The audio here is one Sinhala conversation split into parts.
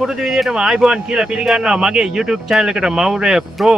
පුරුදු විදිහටම ආයිබෝන් කියලා පිළිගන්නවා මගේ YouTube channel එකට Mourya Pro.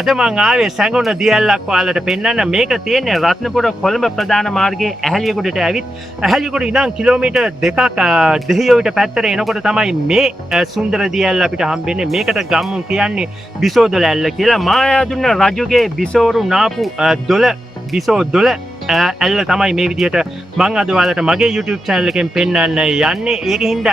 අද මම ආවේ සැඟුණ දියැලක් ඔයාලට පෙන්වන්න. මේක තියෙන්නේ රත්නපුර කොළඹ ප්‍රධාන මාර්ගයේ ඇහැලියගොඩට ඇවිත් ඇහැලියගොඩ ඉඳන් කිලෝමීටර් 2ක් දෙහියොවිට පැත්තට එනකොට තමයි මේ සුන්දර දියැල්ල අපිට හම්බෙන්නේ. මේකට ගම්මුන් කියන්නේ බිසෝදොල ඇල්ල කියලා. මායාදුන්න රජුගේ බිසෝරු නාපු දොළ බිසෝදොල ඇල්ල තමයි මේ විදිහට මං අද ඔයාලට මගේ YouTube channel එකෙන් පෙන්වන්න යන්නේ. ඒකින්ද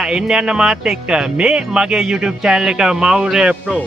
එන්න යන්න මාත් එක්ක මේ මගේ YouTube channel එක Mourya Pro.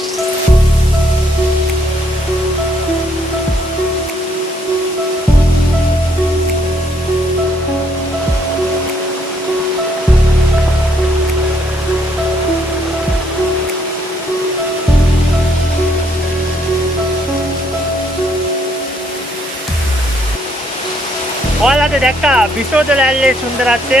ඔයාලට දැක්කා බිසෝදොල ඇල්ලේ සුන්දරත්වය.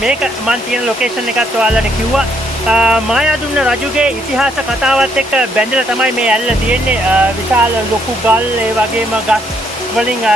මේක මන් තියෙන ලොකේෂන් එකත් ඔයාලට කිව්වා. මායාදුන්න රජුගේ ඉතිහාස කතාවත් එක්ක බැඳලා තමයි මේ ඇල්ල තියෙන්නේ. විශාල ලොකු ගල් ඒ වගේම ගස් වලින්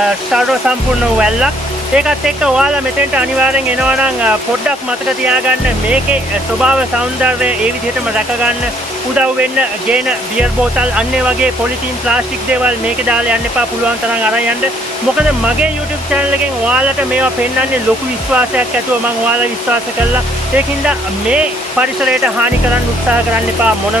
සර්ව සම්පූර්ණ වූ ඇල්ලක්. ඒකත් එක්ක ඔයාලා මෙතෙන්ට අනිවාර්යෙන් එනවා නම් පොඩ්ඩක් මතක තියාගන්න මේකේ ස්වභාව සෞන්දර්යය ඒ විදිහටම රැක ගන්න උදව් වෙන්න ගේන බියර් බෝතල් අන්න ඒ වගේ පොලිතීන් ප්ලාස්ටික් දේවල් මේකේ දාලා යන්න එපා. පුළුවන් තරම් අරන් යන්න. මොකද මගේ YouTube channel එකෙන් ඔයාලට මේවා පෙන්වන්නේ ලොකු විශ්වාසයක් ඇතුව මම ඔයාලා විශ්වාස කළා. ඒකින්ද මේ පරිසරයට හානි කරන්න උත්සාහ කරන්න එපා. මොන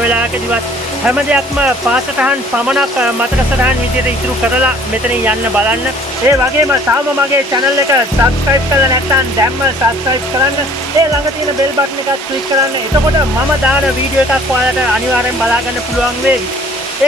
වෙලාවකදීවත් හැම දෙයක්ම පාසටහන් පමණක් මතක සටහන් විදිහට ඉතුරු කරලා මෙතනින් යන්න බලන්න. ඒ වගේම තාම මගේ channel එක subscribe කරලා නැත්නම් දැම්ම subscribe කරන්න. ඒ ළඟ තියෙන bell button එකත් click කරන්න. එතකොට මම දාන වීඩියෝ එකක් ඔයාලට අනිවාර්යෙන් බලා ගන්න පුළුවන් වෙයි.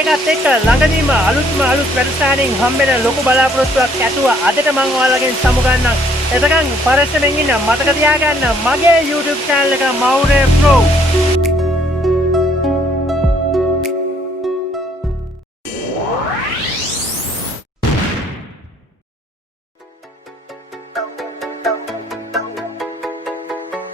ඒකත් එක්ක ළඟදීම අලුත් වැඩසටහනින් හම්බෙන ලොකු බලාපොරොත්තුවක් ඇතුව අදට මම ඔයාලගෙන් සමුගන්නම්. එතකන් පරස්සමෙන් ඉන්න මතක තියාගන්න මගේ YouTube channel එක Mourya Pro